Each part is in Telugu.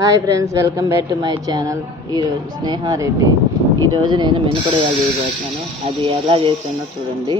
Hi friends, welcome back to my channel. ఈరోజు స్నేహారెడ్డి. ఈరోజు నేను మినపడేయాలు చేయబోతున్నాను. అది ఎలా చేసానో చూడండి.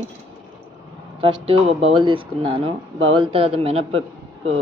ఫస్ట్ ఒక బౌల్ తీసుకున్నాను. బౌల్ తర్వాత మినపప్పు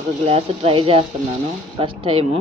ఒక గ్లాసు ట్రై చేస్తున్నాను. ఫస్ట్ టైము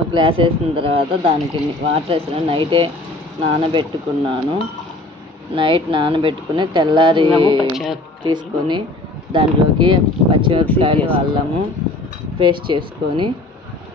ఒక గ్లాస్ వేసిన తర్వాత దానికి వాటర్ వేసాను. నైటే నానబెట్టుకున్నాను. నైట్ నానబెట్టుకుని తెల్లారి తీసుకొని దాంట్లోకి పచ్చిమిరపకాయలు, అల్లము పేస్ట్ చేసుకొని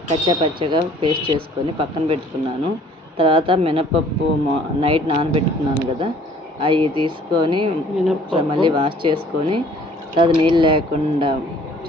పచ్చగా పేస్ట్ చేసుకొని పక్కన పెట్టుకున్నాను. తర్వాత మినపప్పు నైట్ నానబెట్టుకున్నాను కదా, అవి తీసుకొని మళ్ళీ వాష్ చేసుకొని తర్వాత నీళ్ళు లేకుండా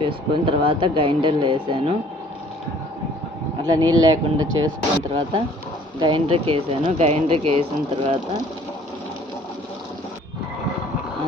చేసుకొని తర్వాత గ్రైండర్లో వేసాను. అట్లా నీళ్ళు లేకుండా చేసుకున్న తర్వాత గ్రైండర్కి వేసాను. గ్రైండర్కి వేసిన తర్వాత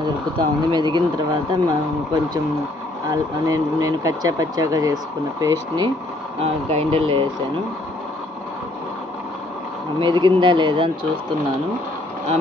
దొరుకుతూ ఉంది. మెదిగిన తర్వాత కొంచెం నేను పచ్చాగా చేసుకున్న పేస్ట్ని గ్రైండర్లో వేసాను. మెదిగిందా లేదా అని చూస్తున్నాను.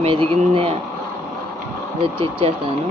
మెదిగిందే ఇచ్చేస్తాను.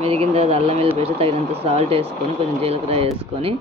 మెదిగిన తర్వాత అల్లం వెల్లుల్లి పేస్ట్, తగినంత సాల్ట్ వేసుకొని కొంచెం జీలకర్ర వేసుకొని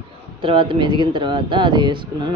తర్వాత మెదిగిన తర్వాత అది వేసుకున్నాను.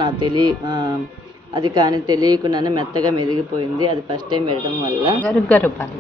అది కానీ తెలియకుండానే మెత్తగా మెదిగిపోయింది. అది ఫస్ట్ టైం పెట్టడం వల్ల గరుపాలి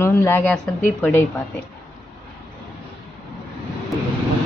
నూనె లాగేస్తుంది, పొడి అయిపోతాయి.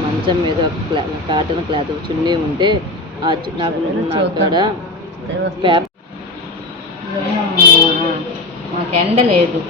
మంచం మీద కాటన్ క్లాత్ చున్నీ ఉంటే నాకు అక్కడ మాకు ఎండ లేదు.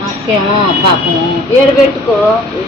మాకేమో పాపం ఏడు పెట్టుకో.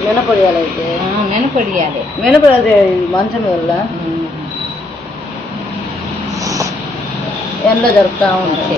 మినపొడియాలైతే మినపొడి మంచం వల్ల ఎండ జరుపుతా ఉంది.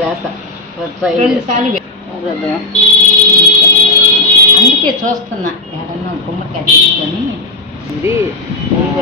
అందుకే చూస్తున్నా ఎవరన్నా గుమ్మకాయ తీసుకొని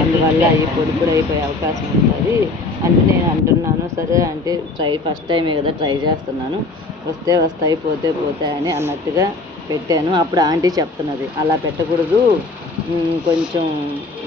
అందువల్ల ఈ పొడి అయిపోయే అవకాశం ఉంటుంది అంటే నేను అంటున్నాను. సరే అంటే ఫస్ట్ టైమే కదా, ట్రై చేస్తున్నాను. వస్తే వస్తాయి, పోతే పోతాయని అన్నట్టుగా పెట్టాను. అప్పుడు ఆంటీ చెప్తున్నది అలా పెట్టకూడదు, కొంచెం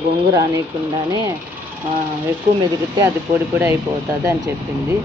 బొంగు రానియకుండానే ఎక్కువ మెదిగితే అది పొడి అయిపోతుంది అని చెప్పింది.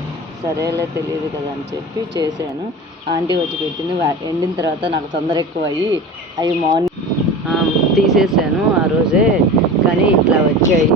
సరేలే, తెలియదు కదా అని చెప్పి చేశాను. ఆంటీ వచ్చి పెట్టింది. ఎండిన తర్వాత నాకు తొందర ఎక్కువ అయ్యి అవి మార్నింగ్ తీసేసాను ఆ రోజే, కానీ ఇట్లా వచ్చాయి.